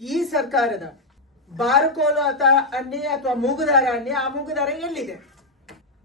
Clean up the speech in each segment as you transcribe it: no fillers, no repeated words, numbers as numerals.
ಈ ಸರ್ಕಾರದ ಬಾರುಕೋಲು ಅನ್ನಿ ಅಥವಾ ಮೂಗುದಾರ ಅನ್ನಿ, ಆ ಮೂಗುದಾರ ಎಲ್ಲಿದೆ?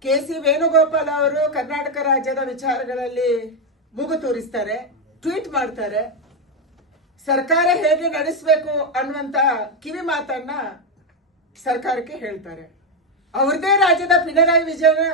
ಕೆ.ಸಿ. ವೇಣುಗೋಪಾಲ್ ಅವರು ಕರ್ನಾಟಕ ರಾಜ್ಯದ ವಿಚಾರಗಳಲ್ಲಿ ಮೂಗು ತೂರಿಸ್ತಾರೆ, ಟ್ವೀಟ್ ಮಾಡ್ತಾರೆ, ಸರ್ಕಾರ ಹೇಗೆ ನಡೆಸಬೇಕು ಅನ್ನುವಂತ ಕಿವಿ ಮಾತನ್ನ ಸರ್ಕಾರಕ್ಕೆ ಹೇಳ್ತಾರೆ. ಅವ್ರದೇ ರಾಜ್ಯದ ಪಿಣರಾಯಿ ವಿಜಯನ್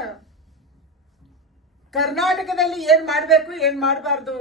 ಕರ್ನಾಟಕದಲ್ಲಿ ಏನ್ ಮಾಡಬೇಕು ಏನ್ ಮಾಡಬಾರ್ದು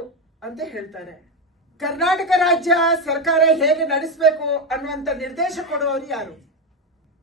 ಅಂತ ಹೇಳ್ತಾರೆ. ಕರ್ನಾಟಕ ರಾಜ್ಯ ಸರ್ಕಾರ ಹೇಗೆ ನಡೆಸಬೇಕು ಅನ್ನುವಂತ ನಿರ್ದೇಶ ಕೊಡುವವರು ಯಾರು?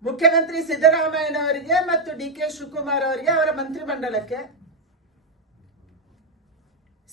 ಮುಖ್ಯಮಂತ್ರಿ ಸಿದ್ದರಾಮಯ್ಯನವರಿಗೆ ಮತ್ತು ಡಿ.ಕೆ. ಶಿವಕುಮಾರ್ ಅವರಿಗೆ, ಅವರ ಮಂತ್ರಿಮಂಡಲಕ್ಕೆ.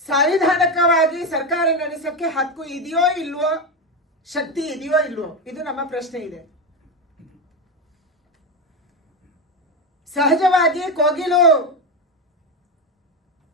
ಸಾಂವಿಧಾನಿಕವಾಗಿ ಸರ್ಕಾರ ನಡೆಸಕ್ಕೆ ಹಕ್ಕು ಇದೆಯೋ ಇಲ್ವೋ, ಶಕ್ತಿ ಇದೆಯೋ ಇಲ್ವೋ, ಇದು ನಮ್ಮ ಪ್ರಶ್ನೆ ಇದೆ. ಸಹಜವಾಗಿ ಕೋಗಿಲು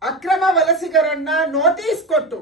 ಅಕ್ರಮ ವಲಸಿಗರನ್ನ ನೋಟಿಸ್ ಕೊಟ್ಟು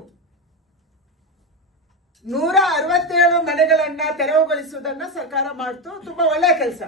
167 ಮನೆಗಳನ್ನ ತೆರವುಗೊಳಿಸುವುದನ್ನ ಸರ್ಕಾರ ಮಾಡ್ತು. ತುಂಬಾ ಒಳ್ಳೆ ಕೆಲಸ.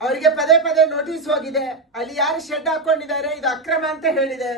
ಅವರಿಗೆ ಪದೇ ಪದೇ ನೋಟಿಸ್ ಹೋಗಿದೆ. ಅಲ್ಲಿ ಯಾರು ಶೆಡ್ ಹಾಕೊಂಡಿದ್ದಾರೆ ಇದು ಅಕ್ರಮ ಅಂತ ಹೇಳಿದೆ.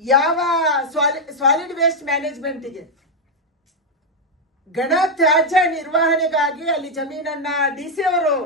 ಯಾವ ಸಾಲಿಡ್ ವೇಸ್ಟ್ ಮ್ಯಾನೇಜ್ಮೆಂಟ್ಗೆ, ಘನ ತ್ಯಾಜ್ಯ ನಿರ್ವಹಣೆಗಾಗಿ ಅಲ್ಲಿ ಜಮೀನನ್ನ ಡಿ.ಸಿ. ಅವರು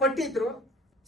ಕೊಟ್ಟಿದ್ರು.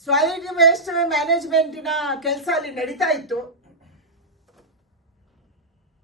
ಸಾಲಿಡ್ ವೇಸ್ಟ್ ಮ್ಯಾನೇಜ್ಮೆಂಟಿನ ಕೆಲಸ ಅಲ್ಲಿ ನಡೀತಾ ಇತ್ತು.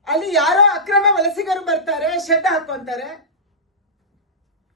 ಅಲ್ಲಿ ಯಾರೋ ಅಕ್ರಮ ವಲಸಿಗರು ಬರ್ತಾರೆ, ಶೆಡ್ ಹಾಕೊಂತಾರೆ.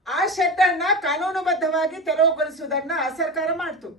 ಆ ಶೆಡ್ ಅನ್ನ ಕಾನೂನುಬದ್ಧವಾಗಿ ತೆರವುಗೊಳಿಸುವುದನ್ನ ಸರ್ಕಾರ ಮಾಡ್ತು.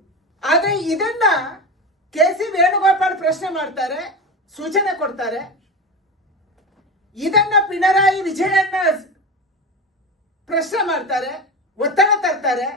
ಆದ್ರೆ ಇದನ್ನ ಕೆ.ಸಿ. ವೇಣುಗೋಪಾಲ್ ಪ್ರಶ್ನೆ ಮಾಡ್ತಾರೆ, ಸೂಚನೆ ಕೊಡ್ತಾರೆ. ಇದನ್ನ ಪಿಣರಾಯಿ ವಿಜಯನ್ ಪ್ರಶ್ನೆ ಮಾಡ್ತಾರೆ, ಒತ್ತಡ ತರ್ತಾರೆ.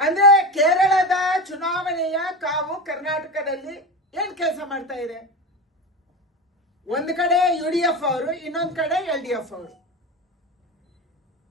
ಅಂದ್ರೆ ಕೇರಳದ ಚುನಾವಣೆಯ ಕಾವು ಕರ್ನಾಟಕದಲ್ಲಿ ಏನ್ ಕೆಲಸ ಮಾಡ್ತಾ ಇದೆ? ಒಂದ್ ಕಡೆ UDF ಅವರು, ಇನ್ನೊಂದ್ ಕಡೆ LDF ಅವರು.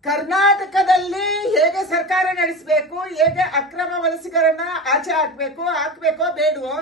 ಕರ್ನಾಟಕದಲ್ಲಿ ಹೇಗೆ ಸರ್ಕಾರ ನಡೆಸಬೇಕು, ಹೇಗೆ ಅಕ್ರಮ ವಲಸಿಗರನ್ನ ಆಚೆ ಹಾಕ್ಬೇಕೋ ಬೇಡವೋ,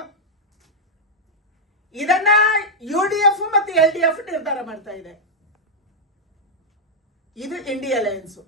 ಇದನ್ನ UDF ಮತ್ತು LDF ನಿರ್ಧಾರ ಮಾಡ್ತಾ ಇದೆ. ಇದು ಇಂಡಿಯಾ ಅಲಯನ್ಸ್.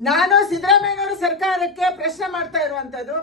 ನಾನು ಸಿದ್ದರಾಮಯ್ಯನವರು ಸರ್ಕಾರಕ್ಕೆ ಪ್ರಶ್ನೆ ಮಾಡ್ತಾ ಇರುವಂತದ್ದು,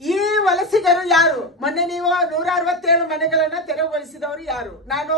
ಈ ವಲಸಿಗರು ಯಾರು? ಮೊನ್ನೆ ನೀವು 167 ಮನೆಗಳನ್ನ ತೆರವುಗೊಳಿಸಿದವರು ಯಾರು? ನಾನು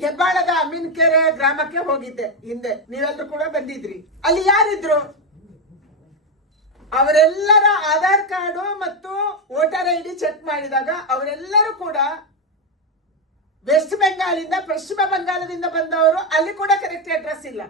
ಹೆಬ್ಬಾಳದ ಅಮೀನ್ಕೆರೆ ಗ್ರಾಮಕ್ಕೆ ಹೋಗಿದ್ದೆ ಹಿಂದೆ, ನೀವೆಲ್ಲರೂ ಕೂಡ ಬಂದಿದ್ರಿ. ಅಲ್ಲಿ ಯಾರಿದ್ರು? ಅವರೆಲ್ಲರ ಆಧಾರ್ ಕಾರ್ಡು ಮತ್ತು ವೋಟರ್ ID ಚೆಕ್ ಮಾಡಿದಾಗ ಅವರೆಲ್ಲರೂ ಕೂಡ ವೆಸ್ಟ್ ಬೆಂಗಾಲಿಂದ, ಪಶ್ಚಿಮ ಬಂಗಾಳದಿಂದ ಬಂದವರು. ಅಲ್ಲಿ ಕೂಡ ಕರೆಕ್ಟ್ ಅಡ್ರೆಸ್ ಇಲ್ಲ.